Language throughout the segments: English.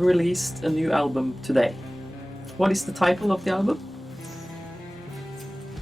have released a new album today. What is the title of the album?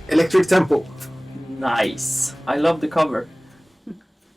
Electric Temple. Nice. I love the cover.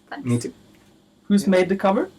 Thanks. Me too. Who's made the cover?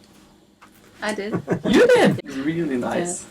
I did. You did. It's really nice.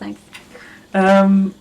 Thanks. And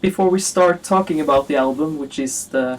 before we start talking about the album, which is the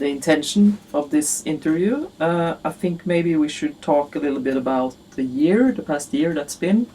intention of this interview, I think maybe we should talk a little bit about the past year that's been.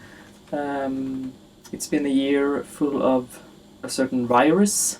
It's been a year full of a certain virus,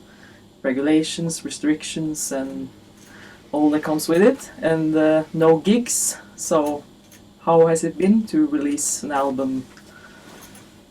regulations, restrictions, and all that comes with it, and no gigs. So how has it been to release an album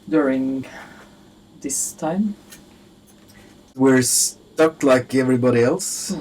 during this time? We're stuck like everybody else.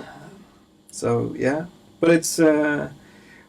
So yeah, but it's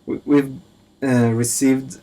we've received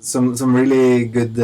some really good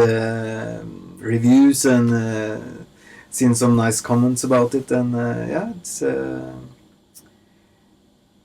reviews and seen some nice comments about it, and yeah,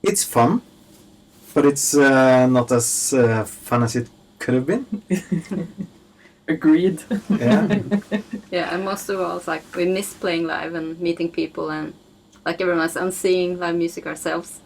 it's fun, but it's not as fun as it could have been. Agreed. Yeah. Yeah, and most of all, it's like we miss playing live and meeting people and like everyone else, and seeing live music ourselves.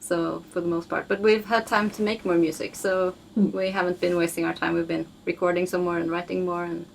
So for the most part, but we've had time to make more music, so we haven't been wasting our time. We've been recording some more and writing more, and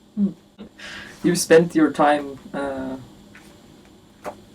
You spent your time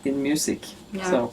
in music, Yeah. so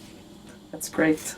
that's great.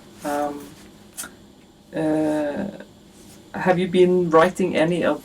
Have you been writing any of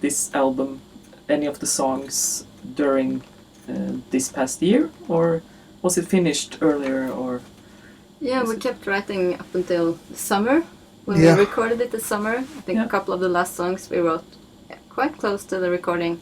this album, any of the songs during this past year, or was it finished earlier? Or yeah, we kept writing up until the summer when Yeah. we recorded it this summer. I think Yeah. a couple of the last songs we wrote quite close to the recording.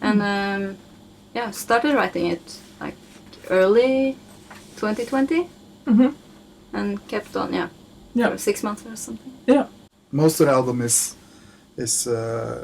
And yeah, started writing it like early 2020 and kept on, Yeah. for 6 months or something. Yeah, Most of the album is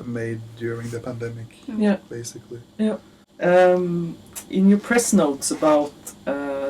made during the pandemic, yeah. basically. In your press notes about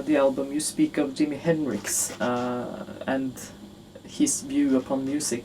the album, you speak of Jimi Hendrix and his view upon music.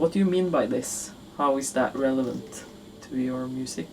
What do you mean by this? How is that relevant to your music,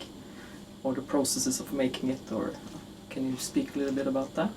or the processes of making it? Or can you speak a little bit about that?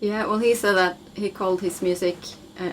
Yeah, well, he said that he called his music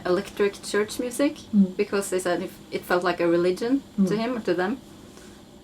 electric church music because he said it felt like a religion to him or to them,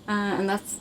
and that's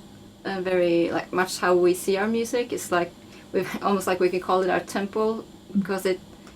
very like much how we see our music. It's like we've almost like we could call it our temple, because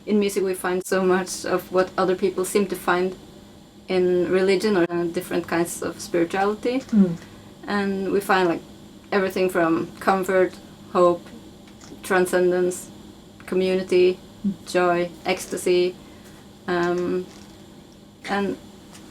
in music we find so much of what other people seem to find in religion or different kinds of spirituality, and we find like everything from comfort, hope, transcendence, community, joy, ecstasy, and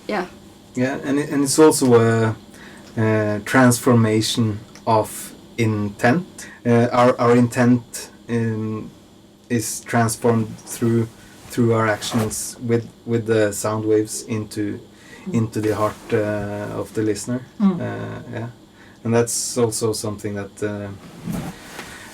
yeah. Yeah, and it's also a transformation of intent. Our intent is transformed through our actions with the sound waves into the heart of the listener. Yeah, and that's also something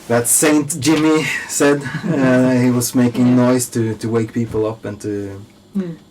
that Saint Jimmy said. He was making noise to wake people up and to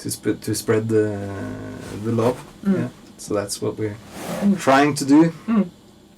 spread the love. Yeah, so that's what we're trying to do.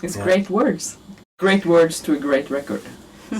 It's Yeah. great words. Great words to a great record.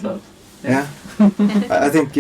So Yeah, I think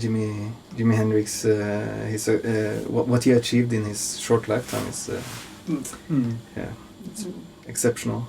Jimi Hendrix, what he achieved in his short lifetime is yeah, it's exceptional.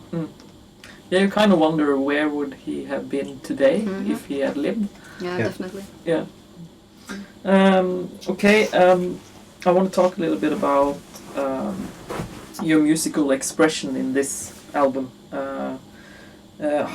yeah, you kind of wonder where would he have been today if he had lived. Yeah, Yeah. definitely. Yeah. Okay. I want to talk a little bit about your musical expression in this album.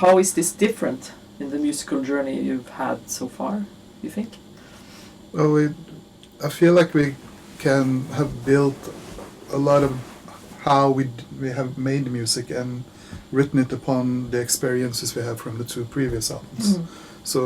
How is this different in the musical journey you've had so far, you think? Well, I feel like we can have built a lot of how we have made the music and written it upon the experiences we have from the two previous albums. So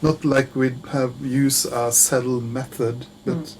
not like we have used a settled method, but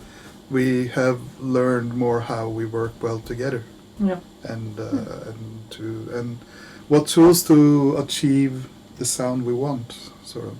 we have learned more how we work well together. Yeah. And what tools to achieve the sound we want, sort of.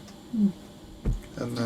And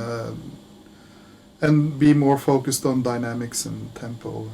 and be more focused on dynamics and tempo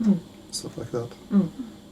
and stuff like that.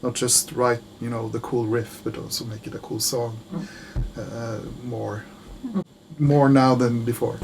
Not just write, the cool riff, but also make it a cool song. More now than before.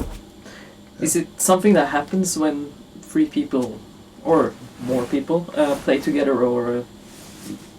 Is it something that happens when 3 people or more people play together over a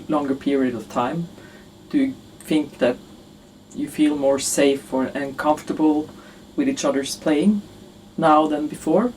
longer period of time? Do you think that you feel more safe and comfortable with each other's playing now than before?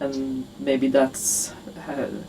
And maybe that's had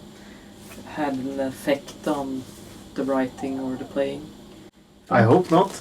an effect on the writing or the playing? I hope not.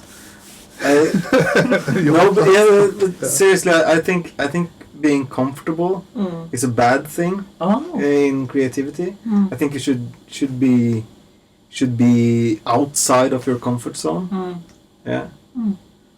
No, but seriously, I think being comfortable is a bad thing in creativity. I think you should be outside of your comfort zone. Yeah.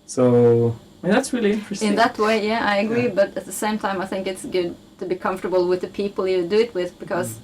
So that's really interesting. In that way, yeah, I agree. But at the same time, I think it's good to be comfortable with the people you do it with, because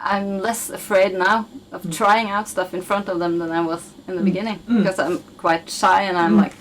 I'm less afraid now of trying out stuff in front of them than I was in the beginning, because I'm quite shy and I'm like,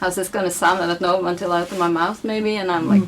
how's this going to sound? I don't know until I open my mouth maybe, and I'm like,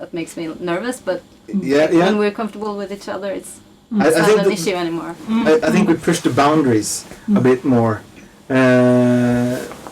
that makes me nervous. But when we're comfortable with each other, it's not an issue anymore. I think we push the boundaries a bit more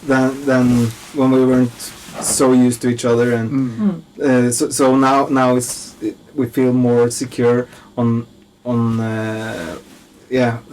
than when we weren't so used to each other, and so now we feel more secure on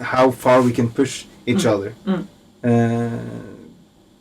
how far we can push each other.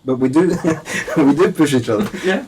But we do we do push each other. Yeah,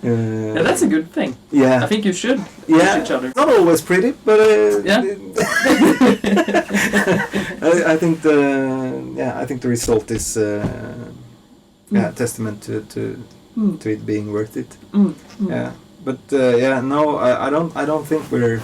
that's a good thing. Yeah, I think you should push each other. Not always pretty, but I think the result is testament to it being worth it. Yeah, but I don't think we're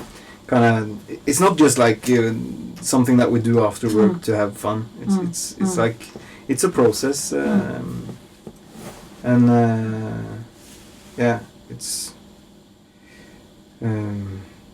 kind of. It's not just like something that we do after work to have fun. It's like it's a process. And it's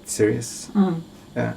serious. Yeah.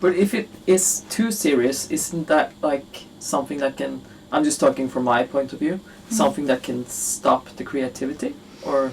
But if it is too serious, isn't that like something that can? I'm just talking from my point of view. Something that can stop the creativity, or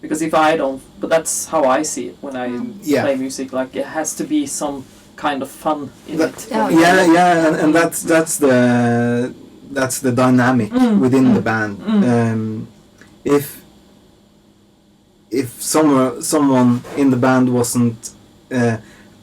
because if I don't, but that's how I see it when I play music. Like it has to be some kind of fun in it. And that's the dynamic within the band. If someone in the band wasn't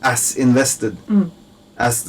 as invested as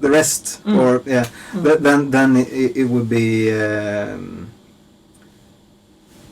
the rest, or then it would be.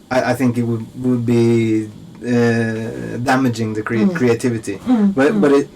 I think it would be damaging the creativity. But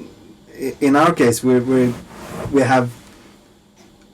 in our case, we have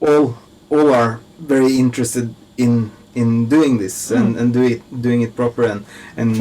all are very interested in doing this and doing it proper and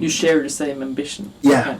you share the same ambition. Yeah.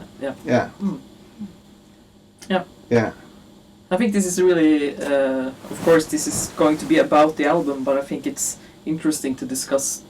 I think this is really of course this is going to be about the album, but I think it's interesting to discuss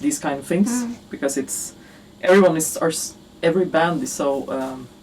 these kind of things because it's every band is so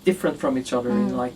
different from each other in like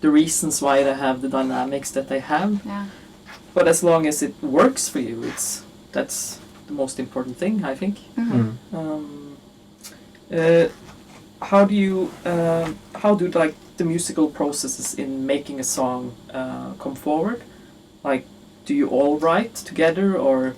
the reasons why they have the dynamics that they have. But as long as it works for you, that's the most important thing, I think. How do like the musical processes in making a song come forward? Like, do you all write together, or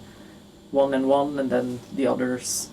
one and then the others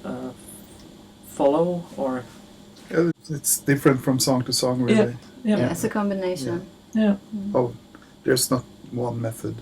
follow, or? It's different from song to song, really. Yeah, it's a combination. Oh, there's not one method.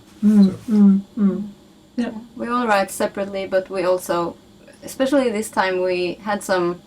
We all write separately, but we also, especially this time, we had some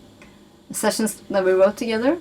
sessions that we wrote together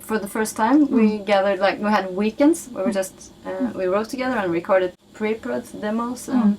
for the first time. We gathered, like, we had weekends where we just we wrote together and recorded pre-prod demos and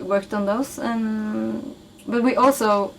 worked on those. But we also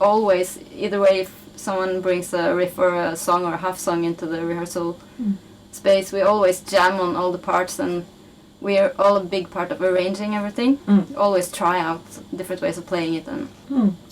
always, either way, if someone brings a riff or a song or a half song into the rehearsal space, we always jam on all the parts, and we are all a big part of arranging everything. Always try out different ways of playing it, and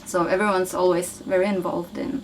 so everyone's always very involved in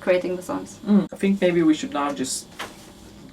creating the songs. I think maybe we should now just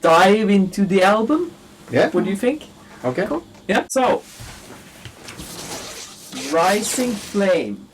dive into the album. Yeah. What do you think? Okay. Cool. Yeah. So, Rising Flame.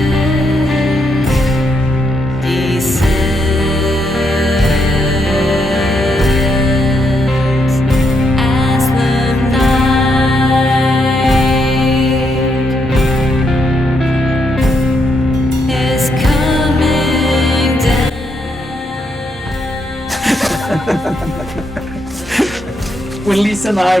When Lisa and I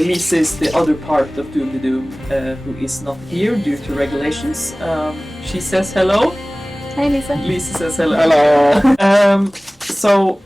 Lisa is the other part of Doom the Doom who is not here due to regulations. She says hello. Hi, Lisa. Lisa says hello. Hello. So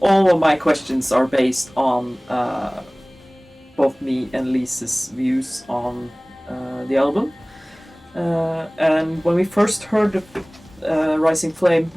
all of my questions are based on both me and Lisa's views on the album. And when we first heard Rising Flame,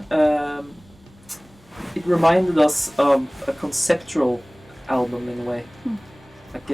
it reminded us of a conceptual album in a way. Like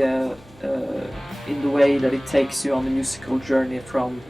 in the way that it takes you on a musical journey from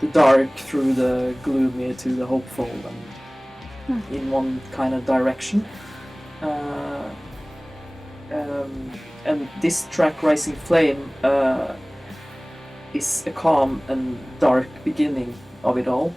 the dark through the gloomy to the hopeful, and in one kind of direction. And this track, Rising Flame, is a calm and dark beginning of it all.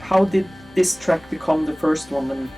How did this track become the first one, and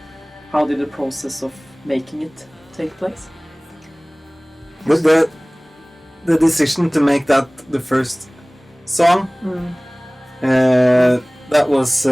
how did the process of making it take place? Was the decision to make that the first song? That was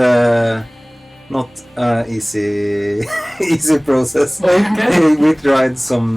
not an easy easy process. Okay. We tried some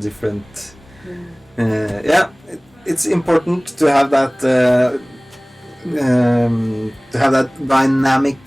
different. It's important to have that dynamic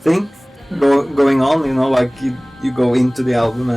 thing going on. You know, like you go into the album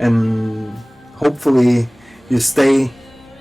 and hopefully you stay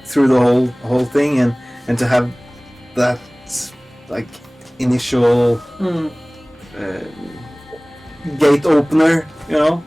through the whole thing, and to have that like initial gate opener, you know.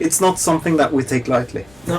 It's not something that we take lightly. No.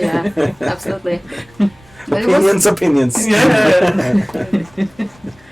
Yeah, absolutely. But Opinions. Yeah.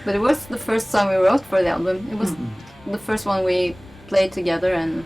But it was the first song we wrote for the album. It was the first one we played together and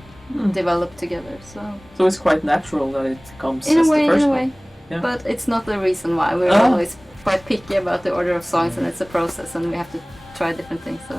developed together. So it's quite natural that it comes in as a way, the first in a one. way. Yeah. But it's not the reason why. We're Oh. always quite picky about the order of songs, and it's a process, and we have to try different things. So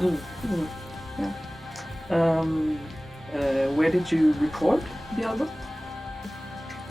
Where did you record the album?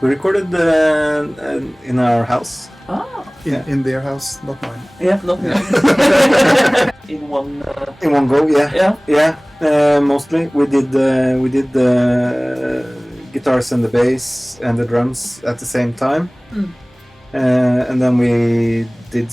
We recorded in our house. Ah, In their house, not mine. yeah, not in one. In one go, yeah. Yeah. Mostly we did the guitars and the bass and the drums at the same time, and then we did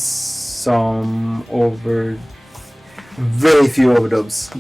very few overdubs.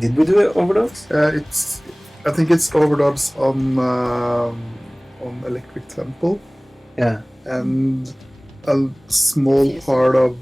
Did we do overdubs? I think it's overdubs on Electric Temple, Yeah. and a small Yes. part of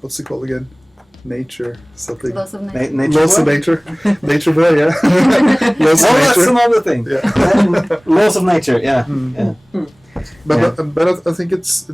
what's it called again? nature, something. Lots of Na- nature. nature Lots of boy? nature. Nature boy, yeah. Lots of Oh, that's nature. another thing. Yeah. Laws of nature. Yeah. Mm. Yeah. But I think it's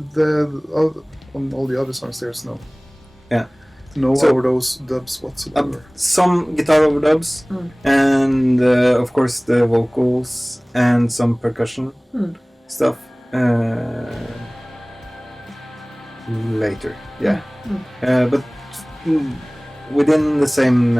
on all the other songs there's Yeah. no So- overdose dubs whatsoever. Some guitar overdubs, and of course the vocals and some percussion stuff later. Yeah, but within the same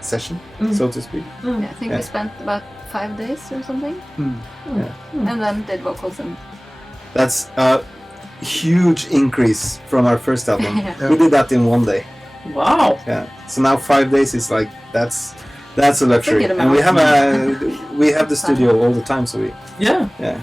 session, so to speak. Yeah, I think Yeah. we spent about 5 days or something, and then did vocals and That's a huge increase from our first album. Yeah. We did that in 1 day. Wow. Yeah. So now 5 days is like that's a luxury, good and we have amount. we have the studio all the time, so we Yeah. yeah.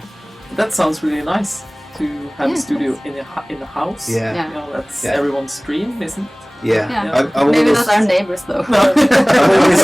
That sounds really nice to have Yeah, a studio yes. in a house. Yeah. Yeah. You know, that's Yeah. everyone's dream, isn't it? Yeah, Yeah. I've maybe always, not our neighbors though. I've always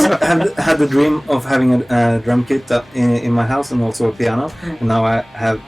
had the dream of having a drum kit in my house and also a piano. And now I have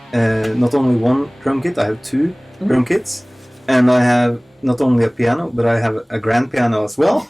not only one drum kit, I have two drum kits, and I have not only a piano, but I have a grand piano as well.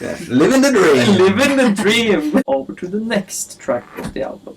Yeah, living the dream. Living the dream. Over to the next track of the album,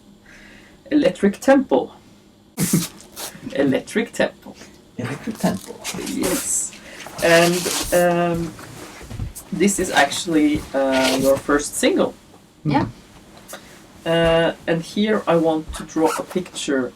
Electric Temple. Electric Temple. Electric Temple. Yes. And this is actually your first single. Yeah. And here I want to draw a picture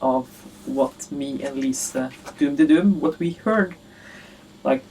of what me and Lisa Doom de Doom, what we heard. Like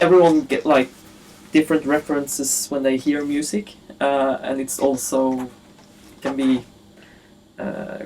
everyone get like different references when they hear music, and it's also can be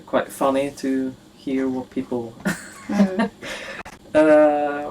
quite funny to hear what people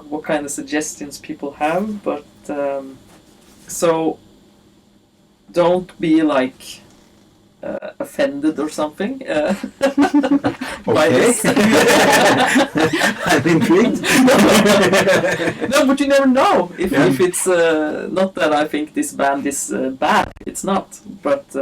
what kind of suggestions people have, but so don't be like offended or something by Okay. this. I'm intrigued. No, but you never know if it's not that I think this band is bad. It's not, but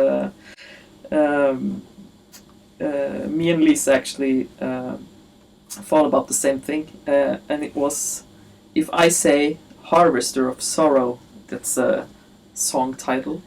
me and Lisa actually thought about the same thing, and it was if I say "Harvester of Sorrow," that's a song title.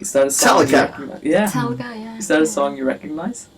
Is that a song? Metallica. You recognize? Yeah. Metallica, yeah. Is that a song you recognize?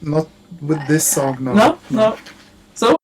Not with this song, no. No, no. So.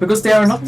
Because they are not,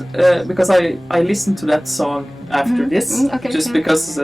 because I listened to that song after this, okay, just yeah. because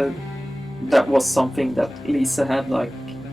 that was something that Lisa had like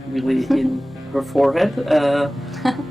really in her forehead,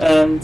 and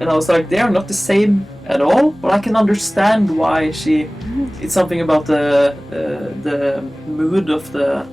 I was like, they are not the same at all, but I can understand why she. It's something about the mood of the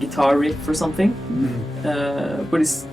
guitar riff or something, but it's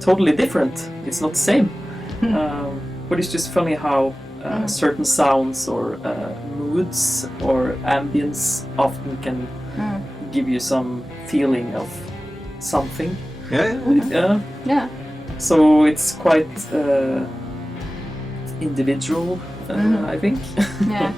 totally different. It's not the same, but it's just funny how. Certain sounds or moods or ambience often can give you some feeling of something. Yeah. Yeah. So it's quite individual, I think. Yeah.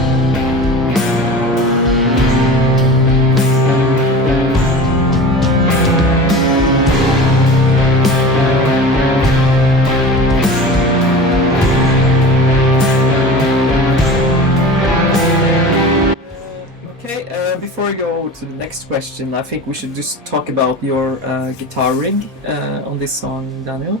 Before we go to the next question, I think we should just talk about your guitar rig on this song, Daniel.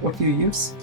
What do you use?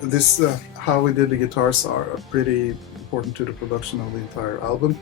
This how we did the guitars are pretty important to the production of the entire album.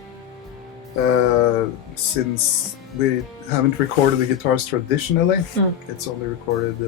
Since we haven't recorded the guitars traditionally, it's only recorded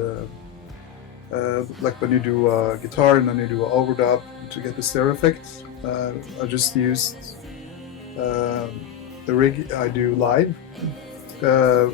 like when you do a guitar and then you do an overdub to get the stereo effect. I just used the rig I do live,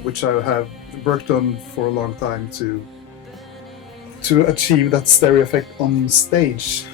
which I have worked on for a long time to to achieve that stereo effect on stage.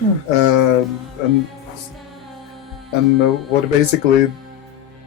And what it basically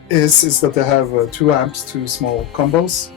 is that they have 2 amps, 2 small combos,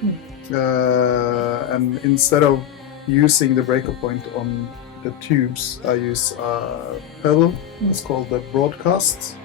and instead of using the breaker point on the tubes, I use a pedal. It's called the Broadcast,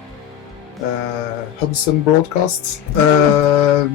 Hudson Broadcast,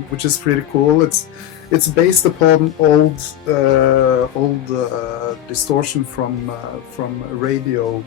which is pretty cool. It's based upon old distortion from radio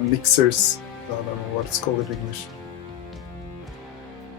mixers. I don't know what it's called in English.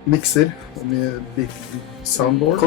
Mixer, a big soundboard.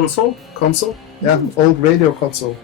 Console. Yeah, old radio console.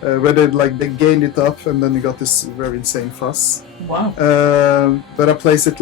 Where they gained it up and then you got this very insane fuzz. Wow. But I place it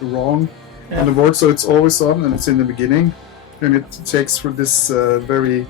wrong on the board, so it's always on and it's in the beginning, and it takes for this very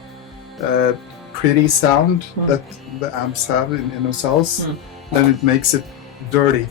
pretty sound that the amps have in themselves, and it makes it dirty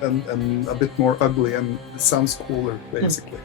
and a bit more ugly, and it sounds cooler basically.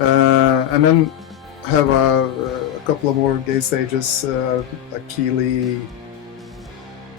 And then have a couple of more gain stages, a Keeley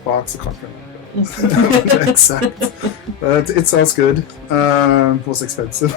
box, I can't remember the exact, but it sounds good. It was expensive.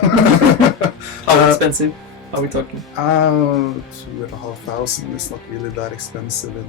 How expensive are we talking? 2,500. It's not really that expensive in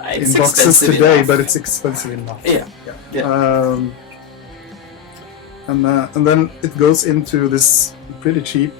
It's boxes expensive today, enough. but it's expensive enough. Yeah. And then it goes into this pretty cheap,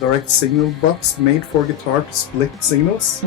direct signal box made for guitar to split signals.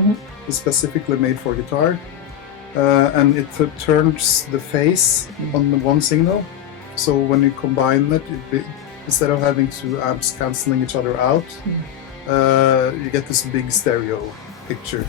It's specifically made for guitar, and it turns the phase on the one signal. So when you combine it, instead of having 2 amps cancelling each other out, you get this big stereo picture.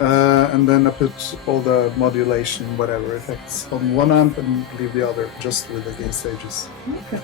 And then I put all the modulation, whatever effects on one amp and leave the other just with the gain stages. Okay.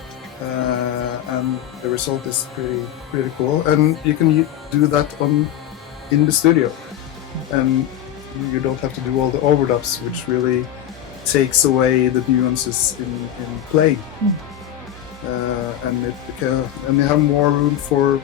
And the result is pretty cool. And you can do that in the studio, and you don't have to do all the overdubs, which really takes away the nuances in playing. And you have more room for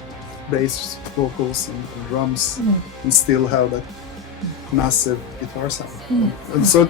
bass vocals and drums, and still have that massive guitar sound. And so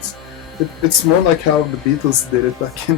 it's more like how the Beatles did it back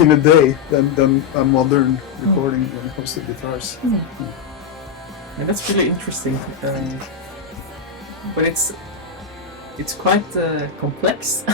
in the day than a modern recording when it comes to guitars. And that's really interesting. But it's quite complex.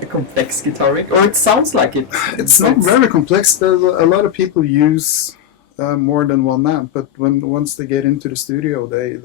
A complex guitar rig, or it sounds like it. It's not very complex. There's a lot of people use more than one amp, but once they get into the studio, they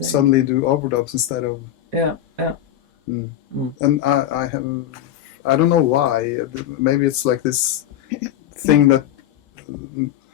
suddenly do overdubs instead of. And I don't know why. Maybe it's like this thing that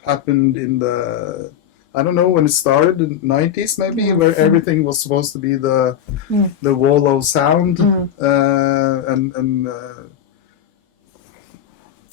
happened in the, I don't know when it started, in the 90s maybe, where everything was supposed to be the wallow sound, and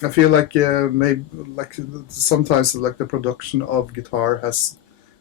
I feel like maybe like sometimes like the production of guitar has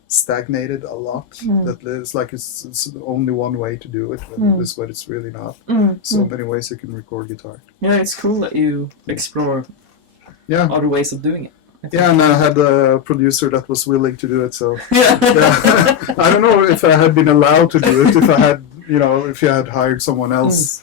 stagnated a lot. That it's like it's only one way to do it, but it's really not. So many ways you can record guitar. Yeah, it's cool that you explore other ways of doing it. Yeah, and I had a producer that was willing to do it, so Yeah. I don't know if I had been allowed to do it, if I had, if you had hired someone else,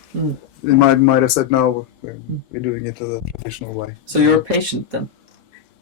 they might have said, no, we're doing it the traditional way. So you're patient then?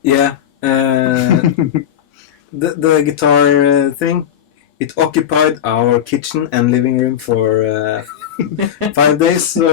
Yeah. The guitar thing, it occupied our kitchen and living room for 5 days. We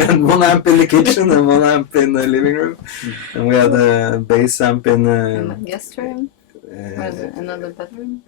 had one amp in the kitchen and one amp in the living room, and we had a bass amp in In the guest room, or another bedroom.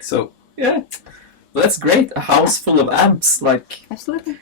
So Yeah. Well, that's great. A house full of amps, Absolutely.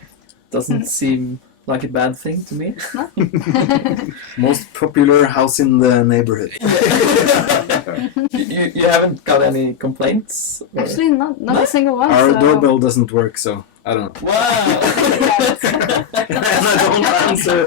doesn't seem like a bad thing to me. most popular house in the neighborhood. You haven't got any complaints? Or? Actually, not a single one. Our so. doorbell doesn't work, so I don't know. Wow! And I don't answer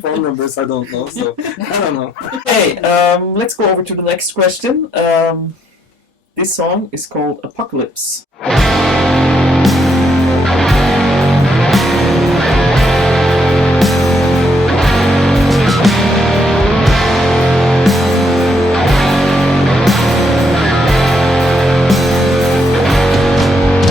phone numbers I don't know, so I don't know. Hey, let's go over to the next question. This song is called Apocalypse.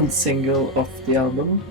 second single of the album,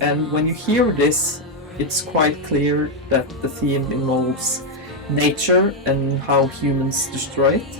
and when you hear this, it's quite clear that the theme involves nature and how humans destroy it.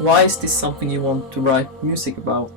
Why is this something you want to write music about?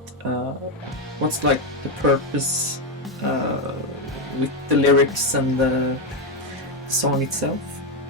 What's like the purpose with the lyrics and the song itself,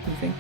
do you think?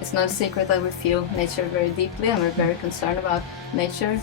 It's not a secret that we feel nature very deeply, and we're very concerned about nature.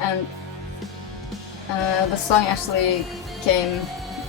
And the song actually came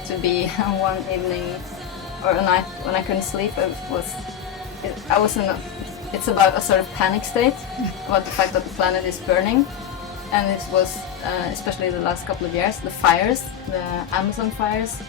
to be one evening or a night when I couldn't sleep. It's about a sort of panic state about the fact that the planet is burning, and it was especially the last couple of years, the fires, the Amazon fires,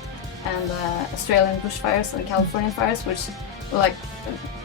and the Australian bushfires and Californian fires, which were like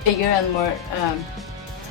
bigger and more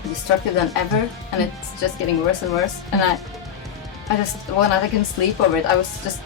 destructive than ever, and it's just getting worse and worse. And I just, one night I couldn't sleep over it. I was just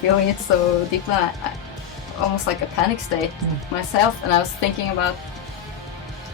feeling it so deeply, I almost like a panic state myself, and I was thinking about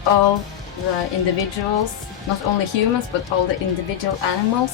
all the individuals, not only humans, but all the individual animals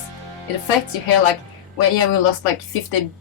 it affects. You hear like, well, yeah, we lost like 50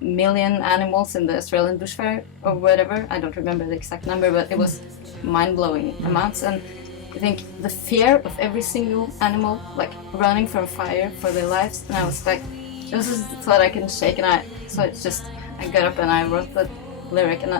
million animals in the Australian bushfire or whatever. I don't remember the exact number, but it was mind-blowing amounts. And I think the fear of every single animal, like running from fire for their lives, and I was like, it was just a thought I couldn't shake, and I got up and I wrote the lyric, and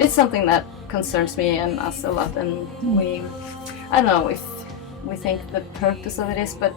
it's something that concerns me and us a lot, and I don't know if we think the purpose of it is, but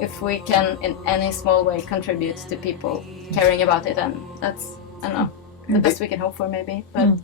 if we can in any small way contribute to people caring about it, and that's, I don't know, the best we can hope for maybe, but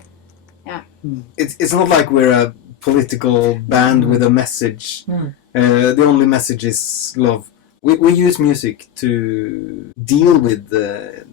yeah. It's not like we're a political band with a message. The only message is love. We use music to deal with the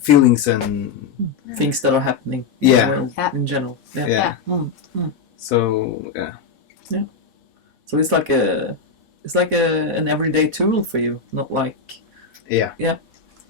feelings and things that are happening in the world in general. Yeah. So So it's like an everyday tool for you, not like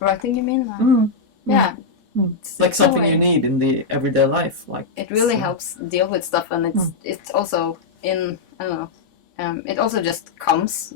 Writing, you mean? Yeah. It's like something you need in the everyday life. Like it really helps deal with stuff, and it's also in, I don't know, it also just comes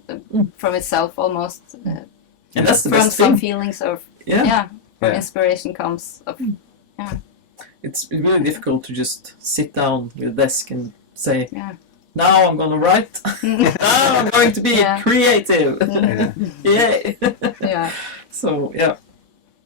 from itself almost. And that's the from best some thing. feelings of from inspiration comes of It's really difficult to just sit down with a desk and say, now I'm gonna write. Now I'm going to be creative. Yay! Yeah. So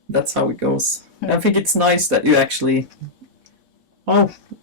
that's how it goes. I think it's nice that you actually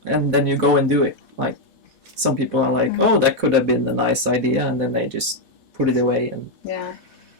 and then you go and do it. Like some people are like, that could have been a nice idea, and then they just put it away. And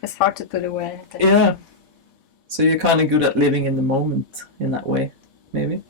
it's hard to put away, I think. Yeah. So you're kind of good at living in the moment in that way, maybe.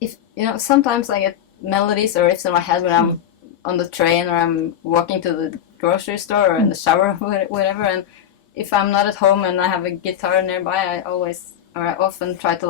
If sometimes I get melodies or riffs in my head when I'm on the train or I'm walking to the grocery store or in the shower or whatever, and if I'm not at home and I have a guitar nearby, I often try to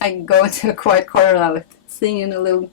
I go into a quiet corner and I would sing in a little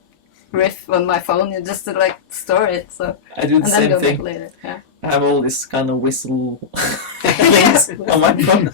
riff on my phone just to store it. So I do the same thing. Later. Yeah. I have all this kind of whistle things on my phone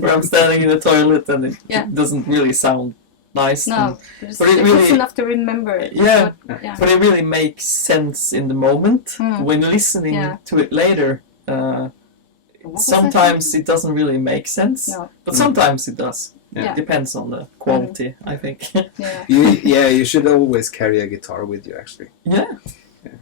where I'm standing in the toilet and it doesn't really sound nice. No, it's really, enough to remember. But it really makes sense in the moment. When listening to it later, sometimes it doesn't really make sense, but sometimes it does. It depends on the quality, I think. You should always carry a guitar with you, actually.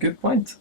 Good point.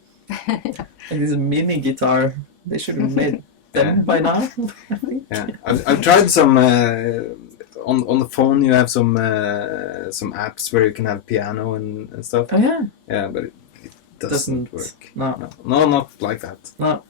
And this mini guitar, they should have made them by now, I think. I've tried some on the phone. You have some apps where you can have piano and stuff. Oh yeah. Yeah, but it doesn't work. No, not like that. No.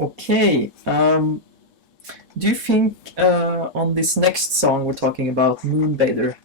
Okay. Do you think on this next song we're talking about Moonbather?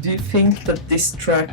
Do you think that this track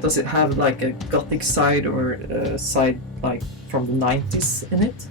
does it have like a gothic side or a side like from the 90s in it?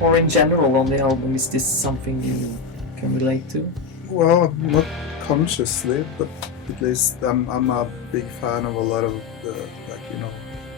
Or in general on the album, is this something you can relate to? Well, not consciously, but at least I'm a big fan of a lot of the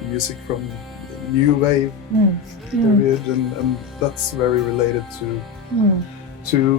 music from the new wave Mm. period, and that's very related to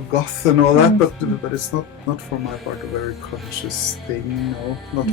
goth and all that. But it's not for my part a very conscious thing. No, not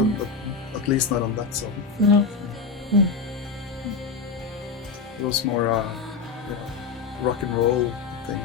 at least not on that song. No. It was more rock and roll thing,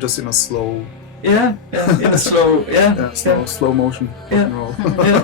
just in a slow, Yeah, in a slow, slow motion rock Yeah. and roll. Yeah.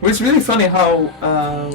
Well, it's really funny how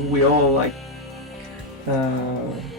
we all like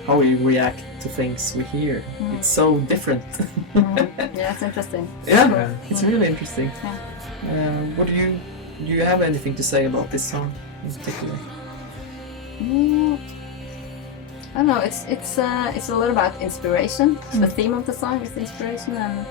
how we react to things we hear. It's so different. Yeah, it's interesting. Yeah, it's really interesting. Yeah. What do you have anything to say about this song in particular? I don't know. It's a lot about inspiration. The theme of the song is inspiration, and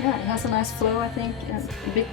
yeah, it has a nice flow. I think a bit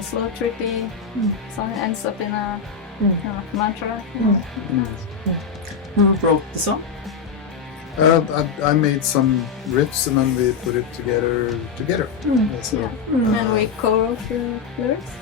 slow, trippy song. It ends up in a mantra. Who wrote the song? I made some riffs and then we put it together. So, And we co-wrote the lyrics.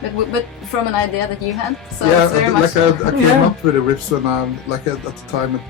But from an idea that you had, so yeah, it's very much. I came up with the riffs when at the time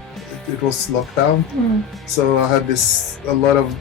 it was locked down, so I had a lot of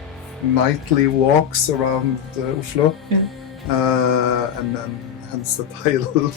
nightly walks around Oslo, and then hence the title.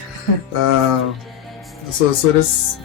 So it is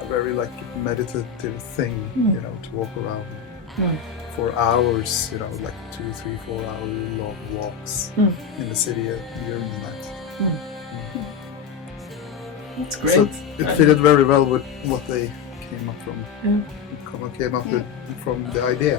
a very like meditative thing, to walk around for hours, like 2, 3, 4 hour long walks in the city during the night. That's great. So it fitted very well with what they came up with from the idea.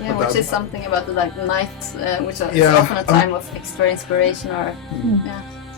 Yeah, But which is something about the night, which is Yeah, often a time of extra inspiration or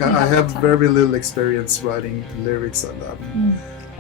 I have very little experience writing lyrics, and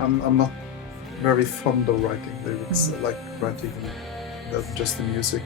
I'm not very fond of writing lyrics. I like writing just the music.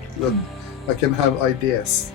I can have ideas.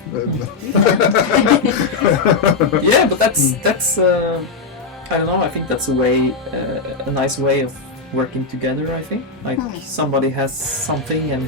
Yeah, but that's I don't know. I think that's a nice way of working together. I think like somebody has something and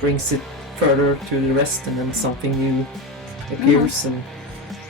brings it further to the rest, and then something new appears, and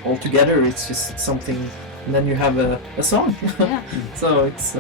all together it's just something, and then you have a song. Yeah. So it's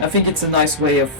I think it's a nice way of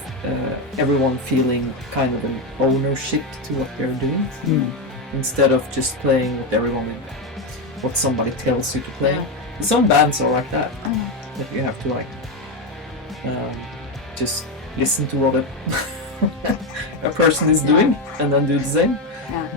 everyone feeling kind of an ownership to what they're doing, instead of just playing what somebody tells you to play. Yeah. Some bands are like that, that you have to like just listen to what a person is doing and then do the same. Yeah.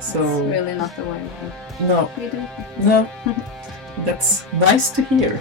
So That's really not the way no, we do. no, that's nice to hear.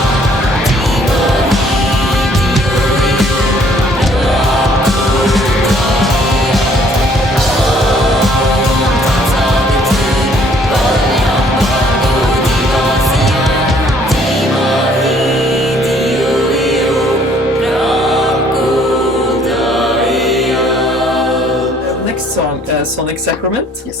Sonic Sacrament. Yes.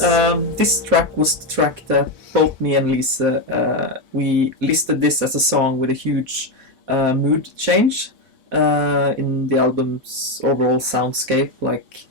This track was the track that both me and Lisa, we listed this as a song with a huge mood change in the album's overall soundscape, like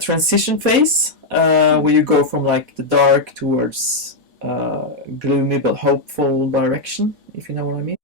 transition phase, where you go from like the dark towards gloomy but hopeful direction, if you know what I mean.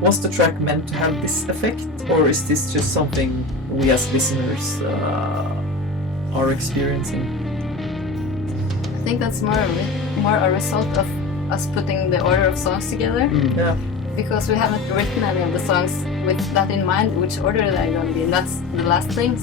Was the track meant to have this effect, or is this just something we as listeners are experiencing? I think that's more a result of us putting the order of songs together. Yeah. Because we haven't written any of the songs with that in mind, which order they're going to be in. That's the last thing.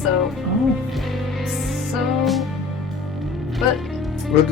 But But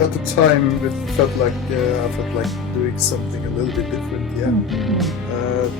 at the time, it felt like I felt like doing something a little bit different.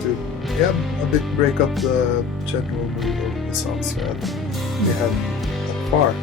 To a bit break up the general mood of the songs that we had that far.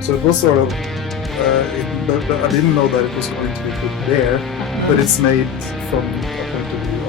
So it was sort of. I didn't know that it was going to be put there, but it's made from a point of view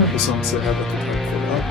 of the songs I had at the time for that.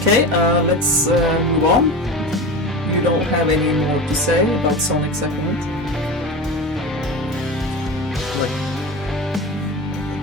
Okay, let's move on. You don't have any more to say about Sonic Sacrament? Like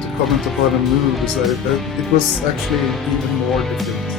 to comment upon a mood is that it was actually even more different.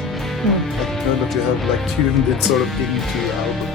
Like that you have like tuned it sort of into the album.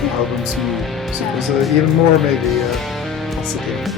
The album's mood. So it was even more maybe positive.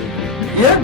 Yeah.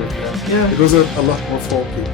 It was a lot more folky.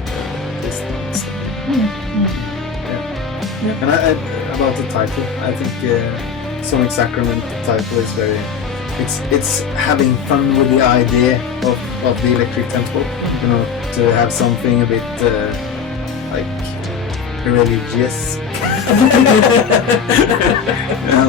And about the title, I think Sonic Sacrament, the title is very. It's having fun with the idea of the electric temple. You know, to have something a bit like religious,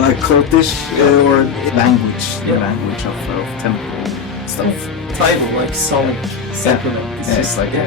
like cultish or language, the language of temple stuff. Title like Sonic Sacrament. It's just like a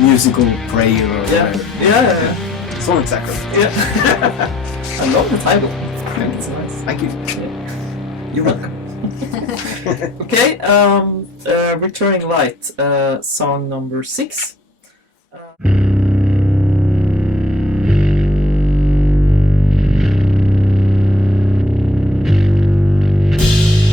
musical prayer or whatever. Yeah. Sonic Sacrament. Yeah. I love the title. I think it's nice. Thank you. You're welcome. Okay, Returning Light, song number 6.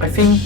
I think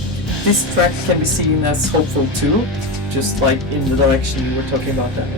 this track can be seen as hopeful too, just like in the direction you were talking about that.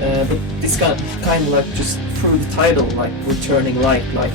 But this kind of like just through the title, like returning light, like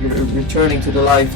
you're returning to the light,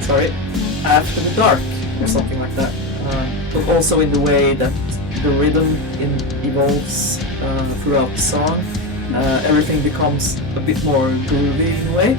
sorry, after the dark or something like that. But also in the way that the rhythm evolves throughout the song, everything becomes a bit more groovy in a way.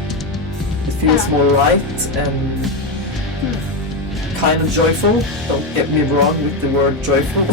It feels more right and kind of joyful. Don't get me wrong with the word joyful.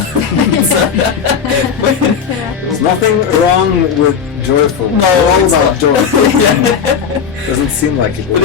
There's nothing wrong with joyful. No, all it's about not. joy. Yeah. Doesn't seem like it. But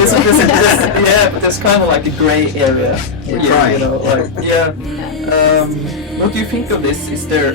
but there's kind of like a grey area. We're here, trying. you know, like what do you think of this? Is there?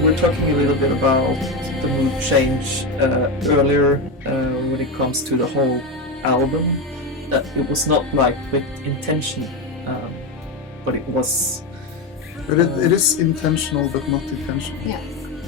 We're talking a little bit about the mood change earlier when it comes to the whole album. That it was not like with intention, but it was. But it is intentional, but not intentional. Yeah.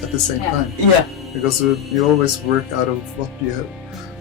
At the same Yeah. time, Yeah. because you always work out of what you have,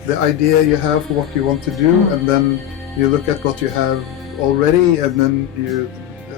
the idea you have for what you want to do, and then you look at what you have already, and then you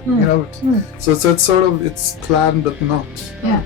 know. So it's sort of it's planned but not. Yeah.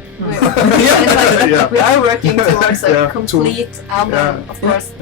Yeah. We are working towards a Yeah. complete album, Yeah. of course,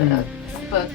but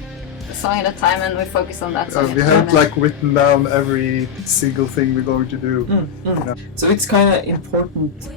a song at a time, and we focus on that song. We at a haven't time. like written down every single thing we're going to do. Yeah. So it's kind of important.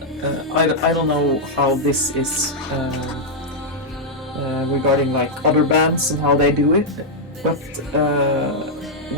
I don't know how this is regarding like other bands and how they do it, but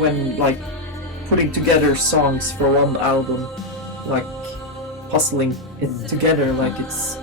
when like putting together songs for one album, like puzzling it together, like it's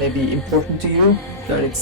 maybe important to you that it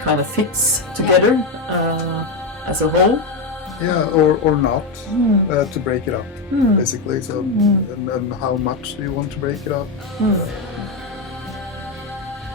kind of fits together as a whole. Yeah, or not, to break it up, basically. So, and then how much do you want to break it up? Do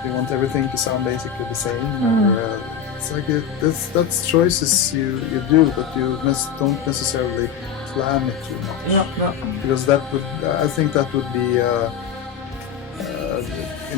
you want everything to sound basically the same? Or, it's like that's choices you do, but you don't necessarily plan it too much. No. Because I think that would be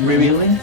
revealing?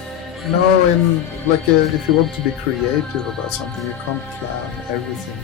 No, in like if you want to be creative about something, you can't plan everything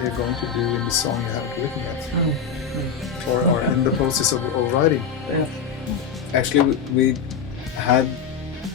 you're going to do in the song you haven't written yet, or in the process of writing. Yeah. Actually, we had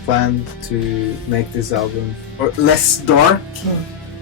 planned to make this album or less dark,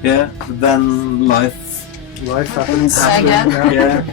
yeah, than life Life happens. Again. yeah.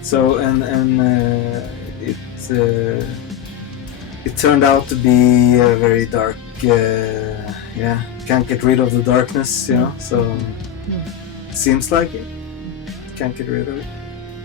So and it turned out to be a very dark. Yeah, can't get rid of the darkness, you know. So it seems like it. Can't get rid of it.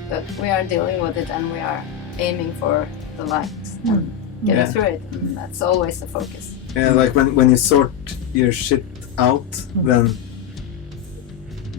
But we are dealing with it, and we are aiming for the light and getting Yeah. through it. And that's always the focus. Yeah, like when you sort your shit out, then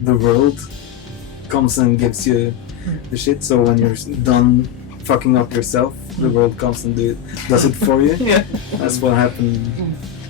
the world comes and gives you the shit. So when you're done fucking up yourself, the world comes and does it for you. Yeah. That's what happened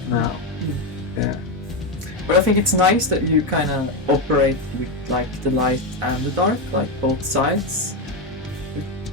now. Yeah. But I think it's nice that you kind of operate with like the light and the dark, like both sides,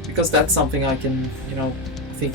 because that's something I can, I think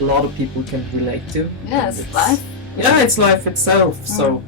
a lot of people can relate to. Yeah, it's life. Yeah, it's life itself. So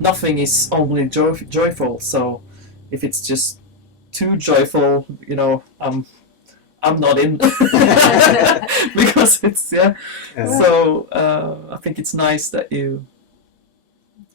nothing is only joyful. So if it's just too joyful, I'm not in because it's Yeah. So I think it's nice that you.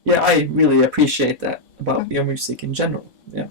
Yeah, I really appreciate that about your music in general. Yeah.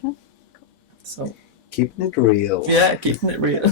So Keeping it real. yeah, keeping it real.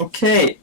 Okay.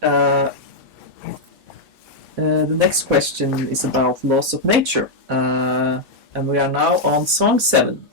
The next question is about laws of nature, and we are now on song 7.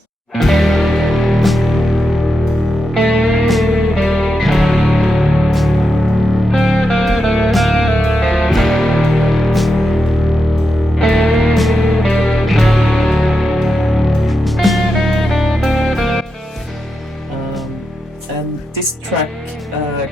And this track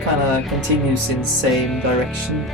kind of continues in the same direction.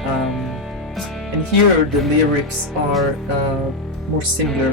And here the lyrics are more similar,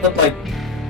not like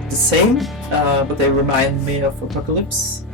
the same, but they remind me of Apocalypse,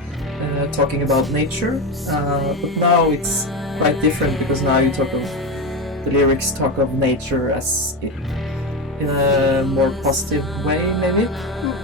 talking about nature. But now it's quite different because now the lyrics talk of nature as in a more positive way, maybe.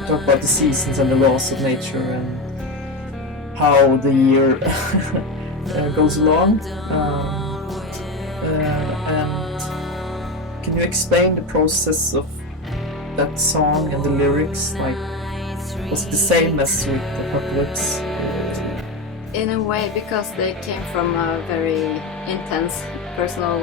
Talk about the seasons and the laws of nature and how the year goes along. And can you explain the process of that song and the lyrics? Like, was it the same as with Apocalypse? In a way, because they came from a very intense personal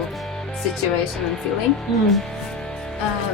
situation and feeling.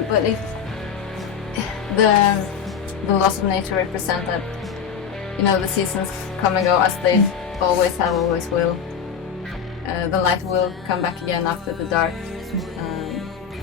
But the loss of nature represent that, the seasons come and go as they always have, always will. The light will come back again after the dark.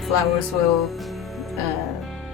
Flowers will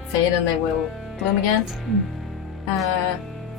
fade and they will bloom again.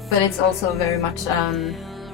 But it's also very much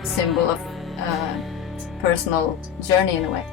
symbol of personal journey in a way.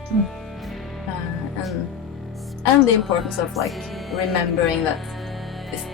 And the importance of like remembering that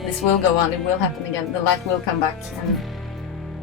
this will go on, it will happen again, the light will come back, and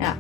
yeah.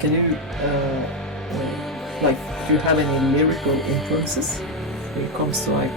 Can you do you have any lyrical influences when it comes to like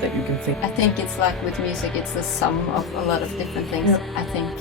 that you can think? I think it's like with music, it's the sum of a lot of different things. Yeah. I think.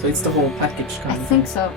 So it's the whole package kind I of think so.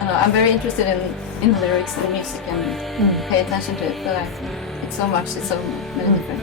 I know, I'm very interested in the lyrics, the music, and pay attention to it. But I think it's so many different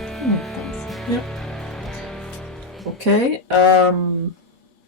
things. Yeah. Okay.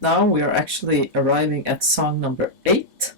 Now we are actually arriving at song number 8.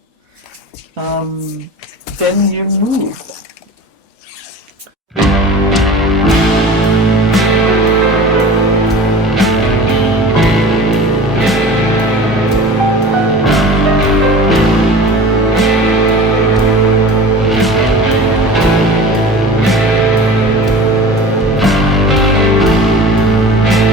Then you move.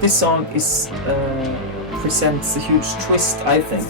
This song presents a huge twist, I think,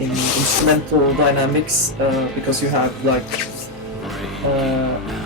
in instrumental dynamics, because you have like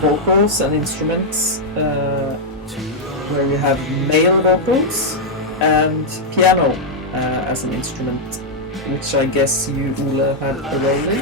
vocals and instruments where you have male vocals and piano as an instrument, which I guess you, Ole, had a role in.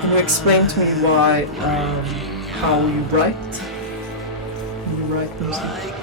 Can you explain to me why, how you write? When you write music?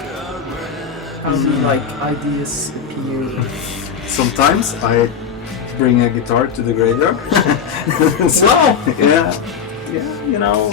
How do like ideas appear? Sometimes I bring a guitar to the graveyard. So, Wow! yeah, you know,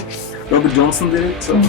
Robert Johnson did it. So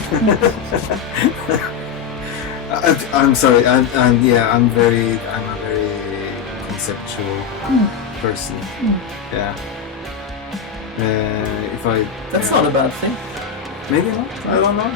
I'm sorry. I'm a very conceptual person. Yeah. If I. That's yeah. not a bad thing. Maybe not. I don't know.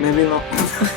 Maybe not.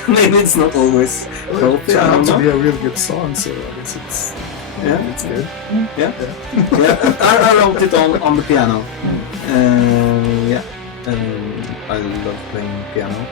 Maybe it's not always healthy. It I don't turned out to know. be a really good song, so I guess it's good. Yeah. I wrote it on the piano. Yeah. I love playing piano.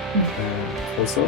Also.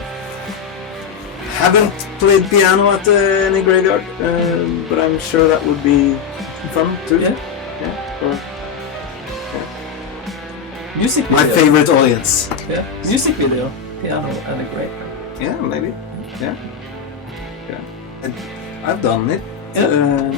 Haven't played piano at any graveyard, but I'm sure that would be fun too. Yeah. Or Music video. my favorite audience. Yeah. Music video. Piano and a great. Yeah, maybe. Yeah. I've done it. Yeah.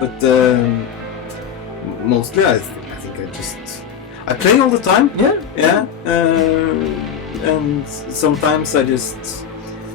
But mostly I think I play all the time. Yeah. Yeah. And sometimes I just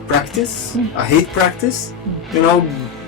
practice. I hate practice. You know,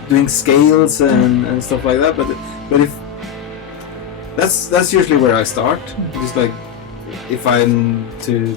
doing scales and stuff like that. But if that's usually where I start. Just like if I'm to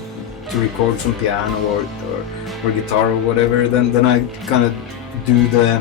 record some piano or guitar or whatever, then I kind of do the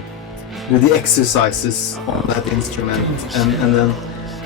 exercises on that instrument, and then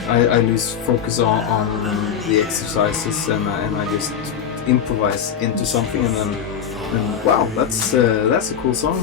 I lose focus on the exercises, and I just improvise into something, and wow, that's a cool song.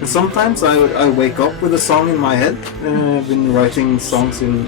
And sometimes I wake up with a song in my head. I've been writing songs in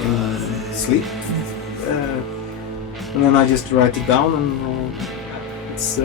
sleep, and then I just write it down, and it's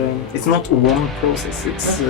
not one process. It's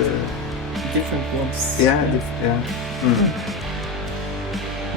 Different ones. yeah.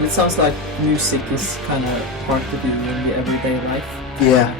It sounds like music is kind of part of you in the everyday life. Yeah.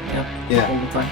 Yeah. All the time.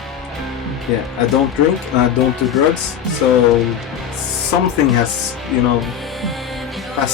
Yeah, I don't drink and I don't do drugs, so something has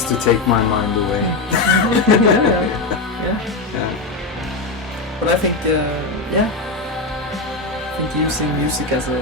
to take my mind away. Yeah. But I think using music as a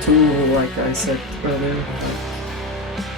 tool, like I said earlier,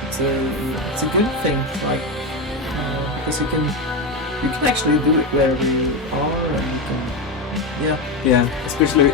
it's a good thing, like because you can actually do it wherever you are, and you can especially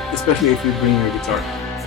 if you bring your guitar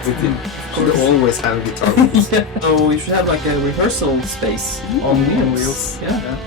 with you. You should always have a guitar. Yeah. So you should have like a rehearsal space on wheels. Yeah.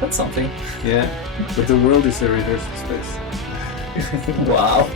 That's something. Yeah, but the world is a rehearsal space. Wow.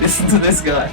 Listen to this guy.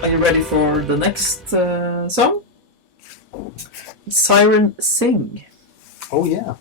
Are you ready for the next song? Siren Sing. Oh yeah.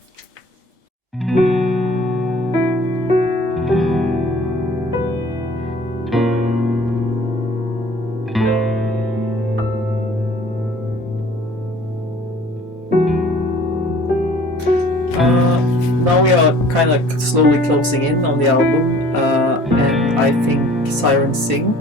Now we are kind of slowly closing in on the album, and I think Siren Sing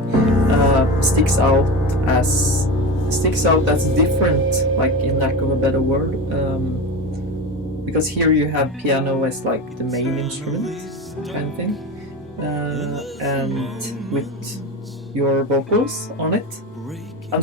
sticks out as different, like in lack of a better word, because here you have piano as like the main instrument kind of thing, and with your vocals on it. I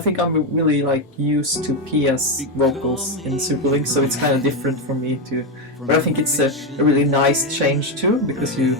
think I'm really like used to Pia's vocals in Superlink, so it's kind of different for me too. But I think it's a really nice change too, because you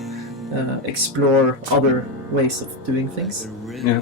explore other ways of doing things. Yeah.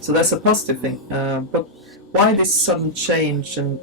So that's a positive thing. But why this sudden change, and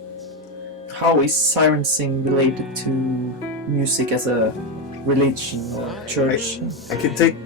how is Siren Sing related to music as a religion or church? I can take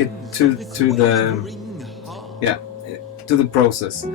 it to the process.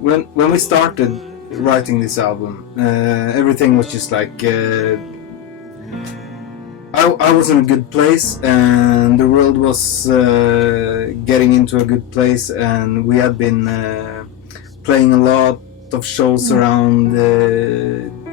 When we started writing this album, everything was just like I was in a good place, and the world was getting into a good place, and we had been playing a lot of shows around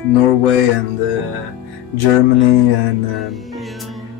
Norway and Germany, and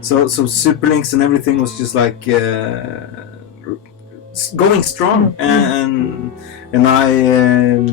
So Superlinks and everything was just like going strong, and I've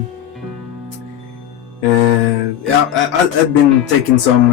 been taking some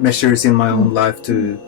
measures in my own life to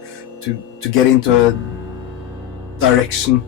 get into a direction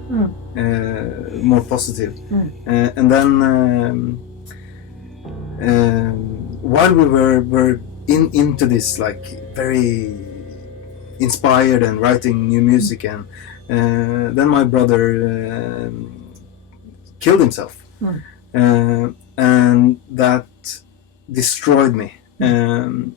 more positive, and then while we were into this like very inspired and writing new music, and then my brother killed himself, and that destroyed me, and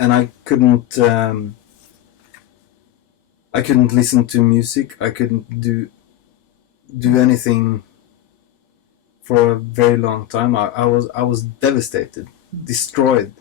I couldn't listen to music. I couldn't do anything for a very long time. I was devastated, destroyed,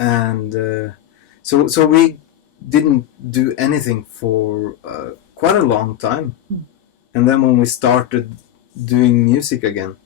and so we didn't do anything for quite a long time, and then when we started doing music again,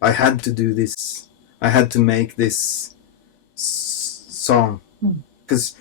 I had to do this. I had to make this song because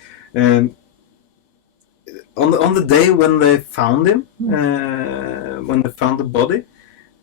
on the day when they found him, when they found the body,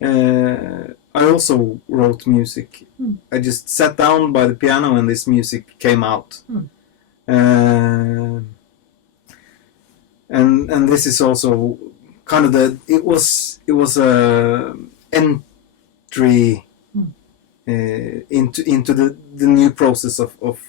I also wrote music. I just sat down by the piano and this music came out. And this is also kind of it was a entry into the new process of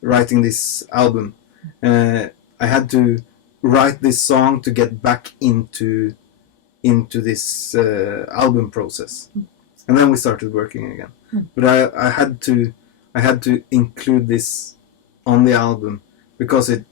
writing this album. I had to write this song to get back into this album process, and then we started working again. But I had to include this on the album because it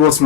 was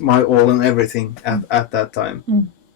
my all and everything at that time.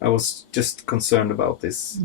I was just concerned about this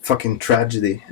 fucking tragedy.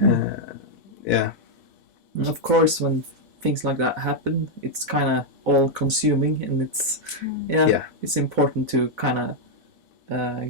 Yeah. And of course, when things like that happen, it's kind of all-consuming, and it's it's important to kind of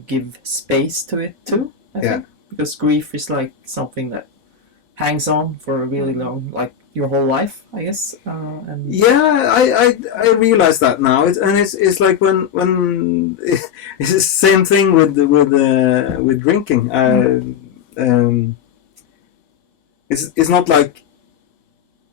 give space to it too. I think, because grief is like something that hangs on for a really long, like your whole life, I guess. And I realize that now. It's like when it's the same thing with drinking. It's not like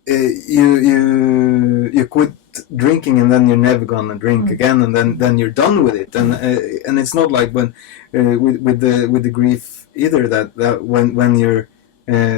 you quit drinking and then you're never gonna drink again, and then you're done with it. And it's not like when with the grief either, that when you're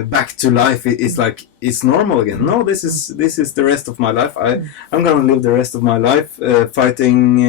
back to life, it's like it's normal again. No, this is the rest of my life. I'm gonna live the rest of my life fighting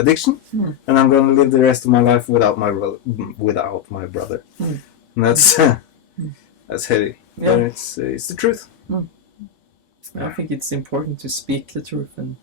addiction, and I'm gonna live the rest of my life without my brother. And that's heavy. Yeah. But it's the truth. I think it's important to speak the truth, and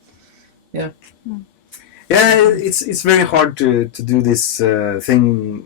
it's very hard to do this thing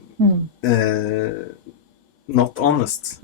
not honest.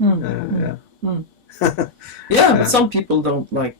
But some people don't like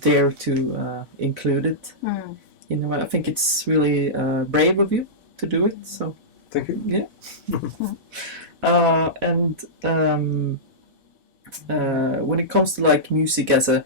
dare to include it. In a way, I think it's really brave of you to do it. So thank you. Yeah. When it comes to like music as a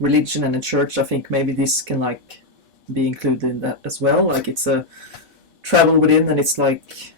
religion and a church, I think maybe this can like be included in that as well. Like it's a travel within, and it's like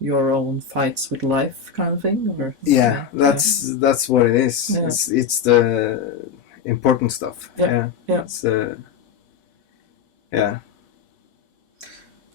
your own fights with life kind of thing. Or that's what it is. Yeah. It's the important stuff. Yeah. It's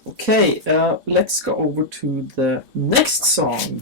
Okay, let's go over to the next song,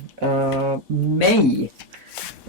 May,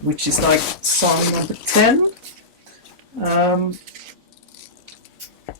which is like song number 10.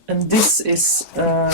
And this is a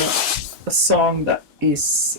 song that is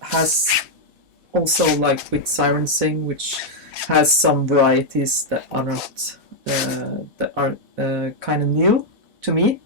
has also, like with Siren Sing, which has some varieties that are not kind of new to me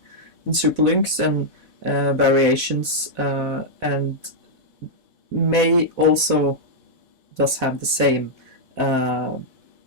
in Superlinks, and variations, and May also does have the same,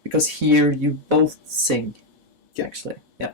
because here you both sing, actually. Yeah.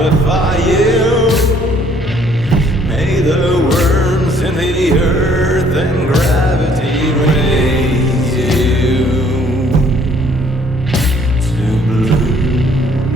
amplify you. May the worms in the earth and gravity raise you to blue.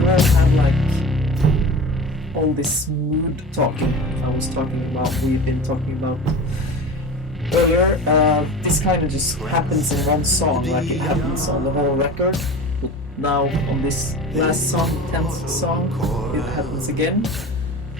You all have like all this mood talking I was talking about, we've been talking about earlier. This kind of just happens in one song, like it happens on the whole record. But now on this last song, 10th song, it happens again.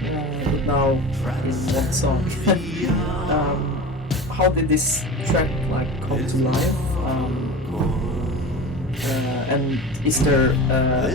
But now in one song. How did this track like come to life? And is there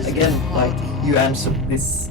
again, like you answered this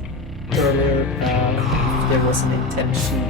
earlier, if there was an intention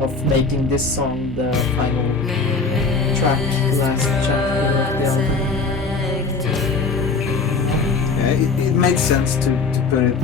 of making this song the final track, the last chapter of the album? Yeah, it made sense to put it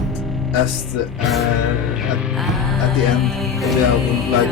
as the at the end of the album, like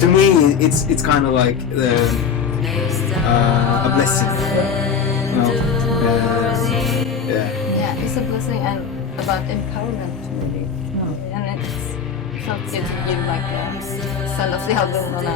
to me it's kind of like a blessing, you know. Yeah. Yeah, it's a blessing and about empowerment really. And it's felt good to give like a send off the album on a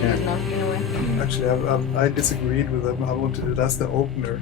good note in a way. Actually, I disagreed with them. I wanted it as the opener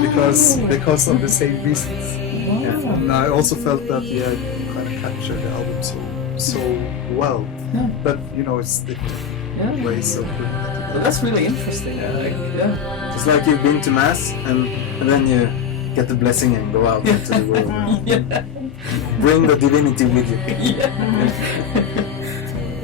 because of the same reasons. Oh. And I also felt that you kind of captured the album so well. Yeah. But you know, it's different Yeah. ways of putting it But together. that's really interesting. Yeah. It's like you've been to mass and then you get the blessing and go out into the world. Yeah. Bring the divinity with you. Yeah.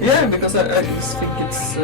Yeah, because I just think it's.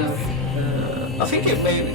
I think it made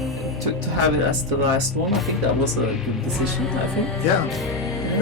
to have it as the last one. I think that was a good decision. I think. Yeah,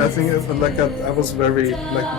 I think like I was very like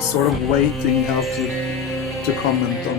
sort of waiting how to comment on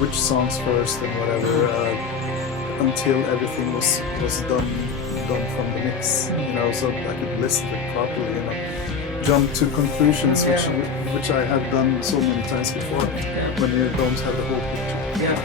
which songs first and whatever until everything was done from the mix, you know, so I could listen to it properly and not jump to conclusions which I have done so many times before when you don't have the whole picture. Yeah.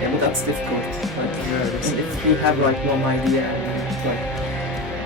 Yeah, but that's difficult. Like, Yeah, it is. and if you have like one idea, and like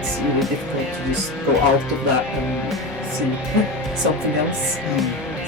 it's really difficult to just go out of that and see something else.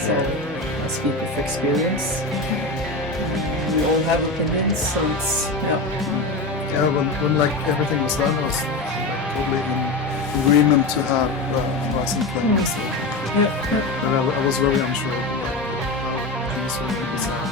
So I speak of experience. We all have opinions, so it's Yeah, when like everything was done, I was totally in agreement to have Rising Flame. But I was very unsure how things were going to sound.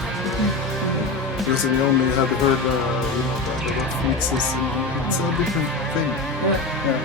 Because we only had heard the rough mixes, and it's a different thing. Yeah,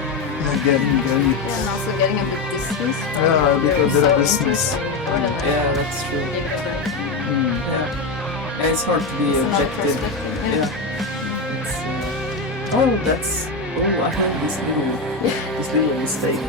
getting it. Yeah, and also getting a bit distance. Yeah, a bit of distance. Yeah, that's true. Yeah, it's hard to be objective. Yeah. It's, I had this little mistake.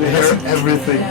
We hear everything.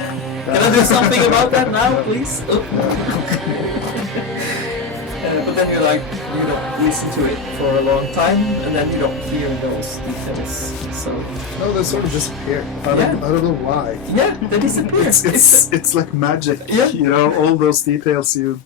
Can I do something about that now, please? But then you don't listen to it for a long time, and then you don't hear those details. So No, they sort of disappear. I don't know why. yeah, they disappear. It's like magic. Yeah. You know, all those details you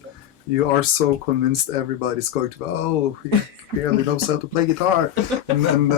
are so convinced everybody's going to go, he really knows how to play guitar, and then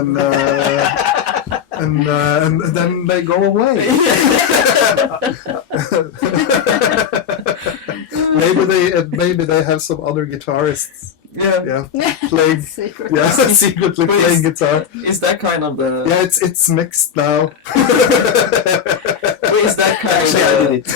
they go away. maybe they have some other guitarists. Yeah. Playing. Secret. Yeah, secretly playing guitar. Is that kind of the? Yeah, it's mixed now. Is that kind Actually, I of did it.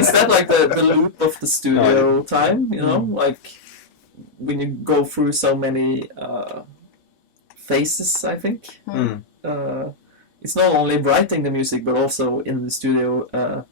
is that like the loop of the studio time? You know, like when you go through so many phases. I think it's not only writing the music, but also in the studio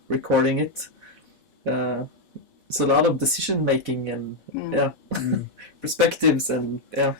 recording it. It's a lot of decision making and perspectives and Yeah,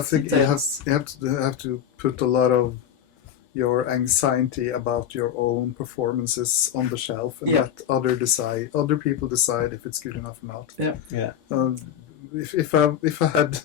I think you have to put a lot of your anxiety about your own performances on the shelf and let other people decide if it's good enough or not. Yeah. If I had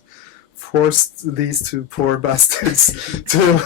forced these two poor bastards to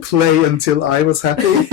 play until I was happy,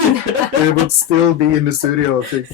they would still be in the studio, I think.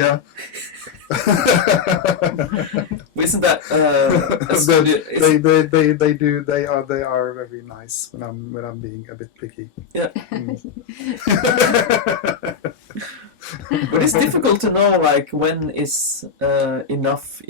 Yeah. Isn't that a studio? They are very nice when I'm being a bit picky. Yeah. Mm. But it's difficult to know, like, when is enough,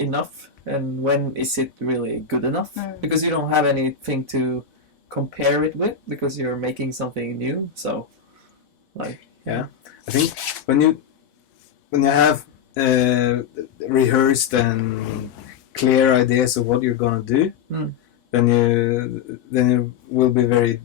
and when is it really good enough, because you don't have anything to compare it with, because you're making something new. So, like, Yeah, I think when you have rehearsed and clear ideas of what you're gonna do, Mm. then you will be very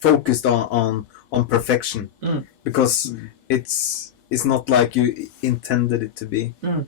focused on perfection, Mm. because it's not like you intended it to be. Mm.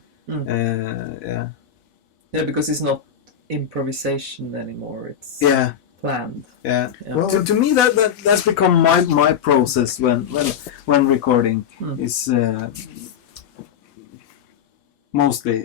Yeah, yeah, because it's not improvisation anymore. It's yeah, planned. yeah. Yeah. Well, To me, that's become my process when recording Mm. is mostly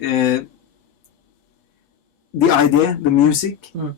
the idea, the music. Mm.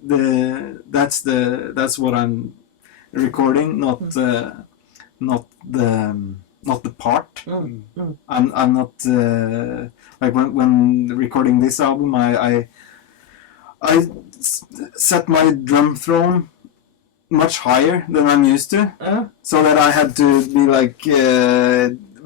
That's what I'm recording, not the part. Mm. Mm. I'm not like when recording this album. I set my drum throne much higher than I'm used to, so that I had to be like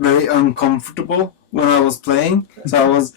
very uncomfortable when I was playing. So I was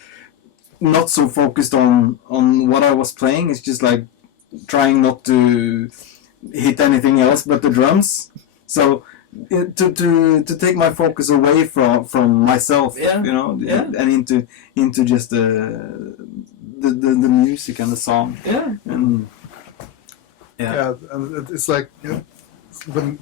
not so focused on what I was playing. It's just like trying not to hit anything else but the drums. So to take my focus away from myself, Yeah. you know, Yeah. and into just the music and the song. Yeah. And yeah. And it's like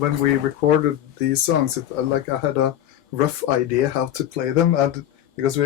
when we recorded these songs, like I had a rough idea how to play them, and because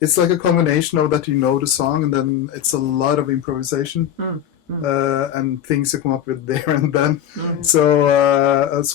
it's like a combination of that, you know, the song, and then it's a lot of improvisation. And things you come up with there and then. So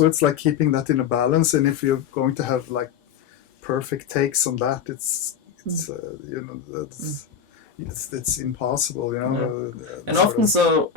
it's like keeping that in a balance, and if you're going to have like perfect takes on that, it's you know, it's impossible, you know. And often so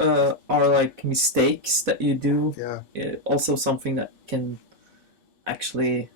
are like mistakes that you do Yeah. Also something that can actually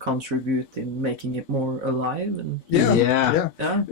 contribute in making it more alive and Yeah.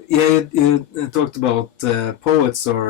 You talked about poets or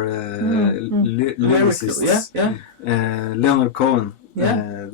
lyrical, lyricists. Leonard Cohen. Yeah.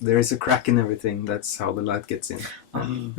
There is a crack in everything. That's how the light gets in. I've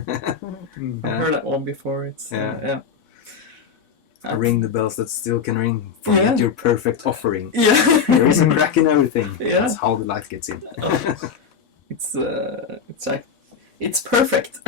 heard that one before. It's yeah. Ring the bells that still can ring. Yeah. Forget your perfect offering. Yeah. There is a crack in everything. Yeah. That's how the light gets in. It's like it's perfect.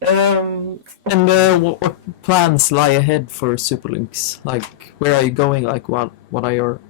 And what plans lie ahead for Superlynx? Like, where are you going? Like, what are your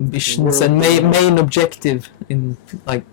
ambitions and main objective in, like,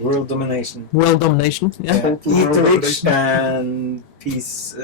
World domination. world domination? Yeah. Total Eat world the rich domination. and peace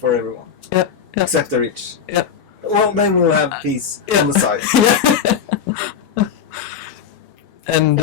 for everyone. Yeah. Except the rich. Yeah. Well, they will have peace Yeah. on the side. Yeah. And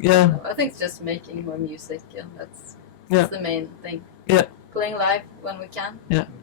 yeah. I think it's just making more music, and that's the main thing. Yeah. Playing live when we can.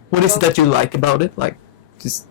What is it that you like about it? Like, just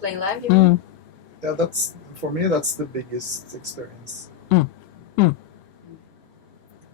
Playing live, you mean? Yeah, that's for me. That's the biggest experience.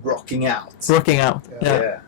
Rocking out. working out. Yeah.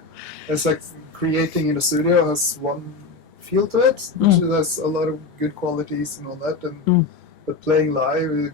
It's like creating in a studio has one feel to it, which has a lot of good qualities and all that, and but playing live,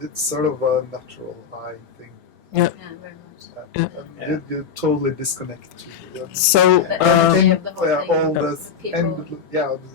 it's sort of a natural high thing. Yeah, very much. And you totally disconnect. So The energy of the whole thing. all the people.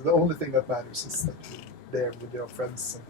the only thing that matters is that you're there with your friends and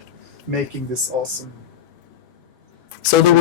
making this awesome. So the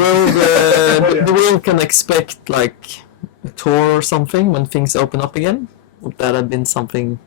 world can expect like a tour or something when things open up again. Would that have been something?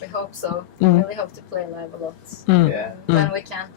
We hope so. We really hope to play live a lot Yeah. when we can.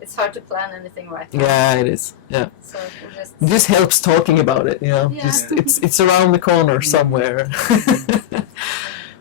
It's hard to plan anything right now. Yeah, it is. Yeah, So we just this helps talking about it. You know, Yeah. just it's around the corner somewhere.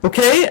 Okay,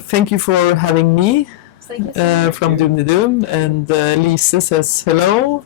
thank you for having me. thank you so much. From Doom the Doom, and Lise says hello,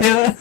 yeah,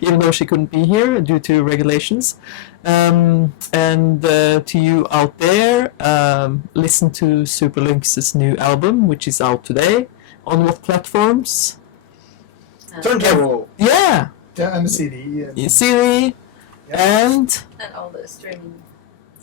even though she couldn't be here due to regulations. And to you out there, listen to Superlynx's new album, which is out today. On what platforms? Turntable. Yeah, Yeah, and the CD. And Siri, And And all the streaming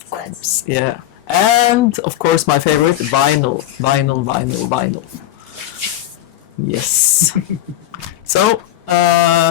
sites. yeah, and of course my favorite, vinyl. Yes. So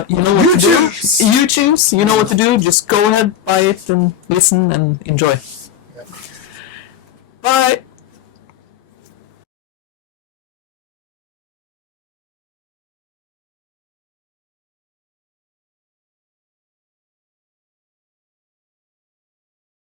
you know what You to choose. do. You choose. You know what to do. Just go ahead, buy it, and listen and enjoy. Yeah. Bye.